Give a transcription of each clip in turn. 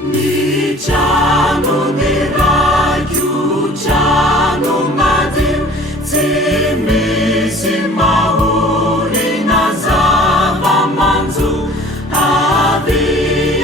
Ni trano ny raiko trano madio tsy misy mahorina zava-manjo avy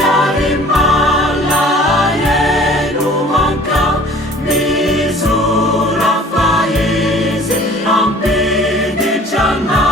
ary malahelo ankao mizora fa izy ampiditrana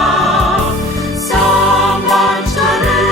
sambatra re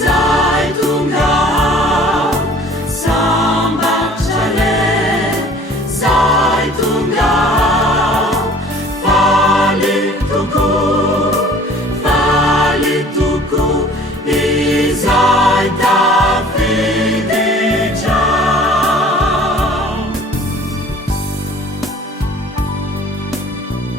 zay tonga sambatra re zay tonga faly toko izay tafiditra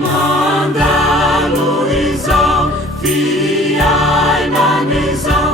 mandalo izao fiainan izao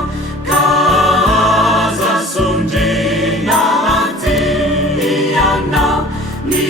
ka aza sondrina aty ianao ny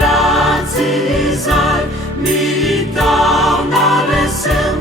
ratsy izay mitaona reseo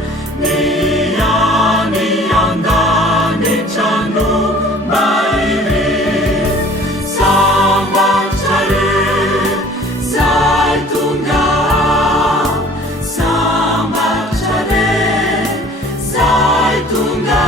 ny any andanitra no mairy sambatra re zay tonga sambatra re zay tonga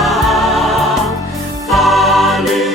faly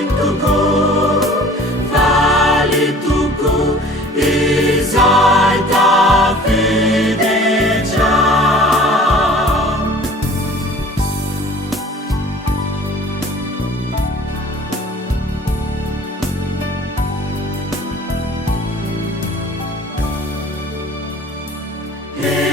toko izay tafiditra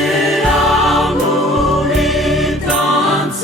eano hitantsika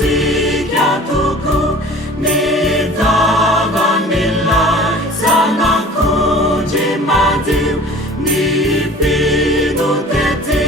toko ny tavan'ilay zanak'ondry madio ny pinotety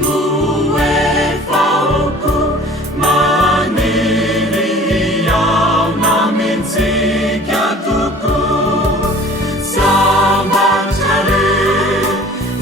no efa oko maniry iaona mintsika toko sambatra re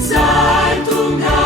zay tonga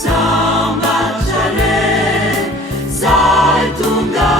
sambatra re zay tonga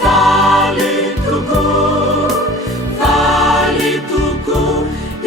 faly toko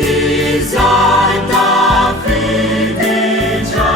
izay tafiditra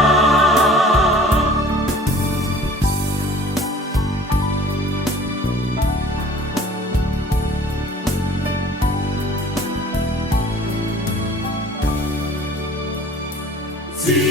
tsy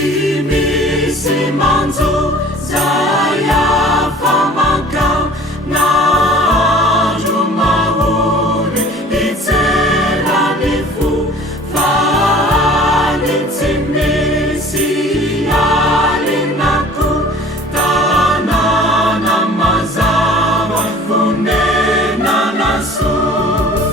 misy manjo zay